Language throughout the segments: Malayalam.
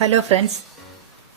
ഹലോ ഫ്രണ്ട്സ്,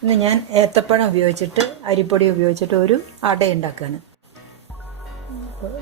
ഇന്ന് ഞാൻ ഏത്തപ്പഴം ഉപയോഗിച്ചിട്ട് അരിപ്പൊടി ഉപയോഗിച്ചിട്ട് ഒരു അട ഉണ്ടാക്കുകയാണ്.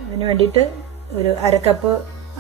ഇതിന് വേണ്ടിയിട്ട് ഒരു അരക്കപ്പ്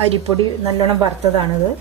അരിപ്പൊടി നല്ലോണം വറുത്തതാണിത്.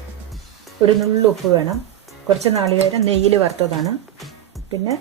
ഒരു നുള്ളുപ്പ് വേണം. കുറച്ച് നാളികേരം നെയ്യിൽ വറുത്തതാണ്. പിന്നെ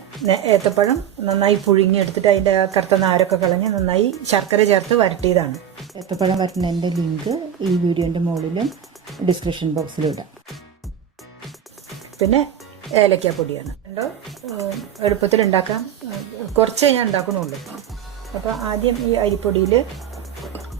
ഏത്തപ്പഴം നന്നായി പുഴുങ്ങിയെടുത്തിട്ട് അതിൻ്റെ കറുത്ത നാരൊക്കെ കളഞ്ഞ് നന്നായി ശർക്കര ചേർത്ത് വരട്ടിയതാണ്. ഏത്തപ്പഴം വരട്ടുന്നതിൻ്റെ ലിങ്ക് ഈ വീഡിയോൻ്റെ മുകളിലും ഡിസ്ക്രിപ്ഷൻ ബോക്സിലും ഇടാം. പിന്നെ ഏലക്കാപ്പൊടിയാണ്. എളുപ്പത്തിൽ ഉണ്ടാക്കാം. കുറച്ചേ ഞാൻ ഉണ്ടാക്കണുള്ളൂ. അപ്പോൾ ആദ്യം ഈ അരിപ്പൊടിയിൽ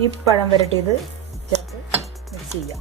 ഈ പഴം വരട്ടിയത് ചേർത്ത് മിക്സ് ചെയ്യാം.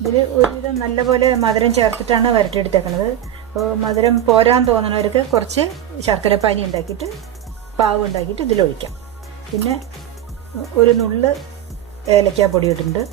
ഇതിൽ ഒരുവിധം നല്ലപോലെ മധുരം ചേർത്തിട്ടാണ് വരട്ടിയെടുത്തേക്കണത്. അപ്പോൾ മധുരം പോരാൻ തോന്നണവർക്ക് കുറച്ച് ശർക്കര പാനി ഉണ്ടാക്കിയിട്ട് പാവ് ഉണ്ടാക്കിയിട്ട് ഇതിലൊഴിക്കാം. പിന്നെ ഒരു നുള്ള് ഏലക്കാപ്പൊടി ഇട്ടിട്ടുണ്ട്.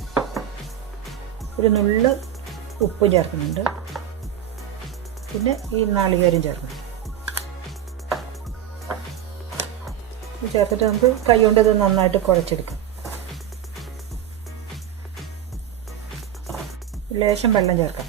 ഒരു നുള്ള് ഉപ്പ് ചേർക്കുന്നുണ്ട്. പിന്നെ ഈ നാളികേരം ചേർക്കണം. ഇത് ചേർത്തിട്ട് നമുക്ക് കൈ കൊണ്ട് ഇത് നന്നായിട്ട് കുഴച്ചെടുക്കാം. ലേശം വെള്ളം ചേർക്കാം.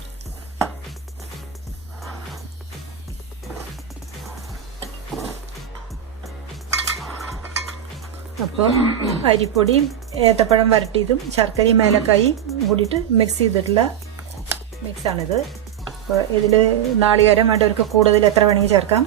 അപ്പോൾ അരിപ്പൊടിയും ഏത്തപ്പഴം വരട്ടിയതും ശർക്കരയും ഏലക്കായും കൂടിയിട്ട് മിക്സ് ചെയ്തിട്ടുള്ള മിക്സാണിത്. അപ്പോൾ ഇതിൽ നാളികേരം വേണ്ടവർക്ക് കൂടുതൽ എത്ര വേണമെങ്കിൽ ചേർക്കാം.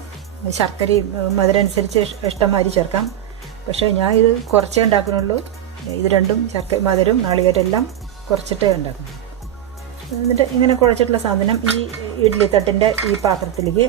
ശർക്കരയും മധുരം അനുസരിച്ച് ഇഷ്ടംമാതിരി ചേർക്കാം. പക്ഷേ ഞാൻ ഇത് കുറച്ചേ ഉണ്ടാക്കുന്നുള്ളൂ. ഇത് രണ്ടും മധുരം നാളികേരം എല്ലാം കുറച്ചിട്ടേ ഉണ്ടാക്കും. എന്നിട്ട് ഇങ്ങനെ കുഴച്ചിട്ടുള്ള സാധനം ഈ ഇഡ്ഡലി തട്ടിൻ്റെ ഈ പാത്രത്തിലേക്ക്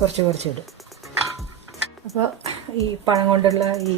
കുറച്ച് ഇടും. അപ്പോൾ ഈ പഴം കൊണ്ടുള്ള ഈ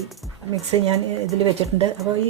മിക്സ് ഞാൻ ഇതിൽ വെച്ചിട്ടുണ്ട്. അപ്പോൾ ഈ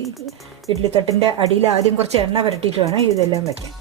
ഇഡ്ഡലി തട്ടിൻ്റെ അടിയിൽ ആദ്യം കുറച്ച് എണ്ണ പുരട്ടിയിട്ട് വേണം ഇതെല്ലാം വയ്ക്കാൻ.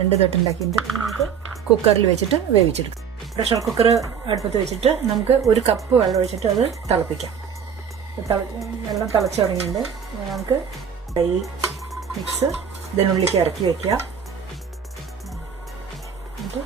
2 തട്ടുണ്ടാക്കിയിട്ട് നമുക്ക് കുക്കറിൽ വെച്ചിട്ട് വേവിച്ചെടുക്കാം. പ്രഷർ കുക്കർ അടുപ്പത്ത് വെച്ചിട്ട് നമുക്ക് 1 കപ്പ് വെള്ളം ഒഴിച്ചിട്ട് അത് തിളപ്പിക്കാം. വെള്ളം തിളച്ച് തുടങ്ങിയിട്ട് നമുക്ക് ഈ മിക്സ് ഇതിനുള്ളിലേക്ക് ഇറക്കി വയ്ക്കുക. എന്നിട്ട്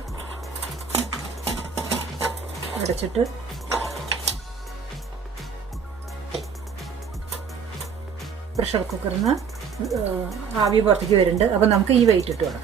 അടച്ചിട്ട് പ്രഷർ കുക്കറിൽ നിന്ന് ആവി പുറത്തേക്ക് വരുന്നുണ്ട്. അപ്പം നമുക്ക് ഈ വെയിറ്റ് ഇട്ട് വേണം.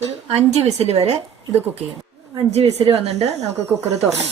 ഒരു 5 വിസിൽ വരെ ഇത് കുക്ക് ചെയ്യും. 5 വിസിൽ വന്നിട്ട് നമുക്ക് കുക്കർ തുറന്നു.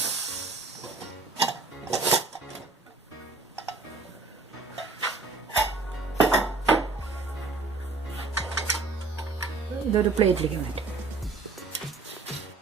ഇതൊരു പ്ലേറ്റിലേക്ക് മാറ്റും.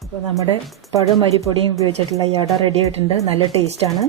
അപ്പോൾ നമ്മുടെ പഴം അരിപ്പൊടിയും ഉപയോഗിച്ചിട്ടുള്ള ഈ അട റെഡി ആയിട്ടുണ്ട്. നല്ല ടേസ്റ്റാണ്,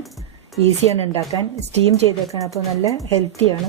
ഈസിയാണ് ഉണ്ടാക്കാൻ, സ്റ്റീം ചെയ്തേക്കാൻ. അപ്പോൾ നല്ല ഹെൽത്തിയാണ്.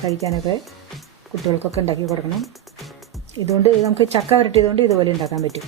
കഴിക്കാനൊക്കെ കുട്ടികൾക്കൊക്കെ ഉണ്ടാക്കി കൊടുക്കണം. ഇതുകൊണ്ട് നമുക്ക് ചക്ക വരട്ടിയതുകൊണ്ട് ഇതുപോലെ ഉണ്ടാക്കാൻ പറ്റും.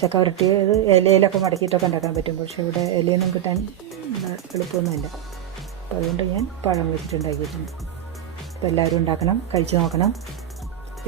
ചക്ക വരട്ടിയത് ഇലയിലൊക്കെ മടക്കിയിട്ടൊക്കെ ഉണ്ടാക്കാൻ പറ്റും. പക്ഷേ ഇവിടെ ഇലയൊന്നും കിട്ടാൻ എളുപ്പമൊന്നുമില്ല. അപ്പോൾ അതുകൊണ്ട് ഞാൻ പഴം വെച്ചിട്ടുണ്ടാക്കിയിട്ടുണ്ട്. അപ്പോൾ എല്ലാവരും ഉണ്ടാക്കണം, കഴിച്ചു നോക്കണം.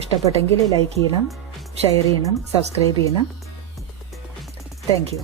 ഇഷ്ടപ്പെട്ടെങ്കിൽ ലൈക്ക് ചെയ്യണം, ഷെയർ ചെയ്യണം, സബ്സ്ക്രൈബ് ചെയ്യണം. Thank you.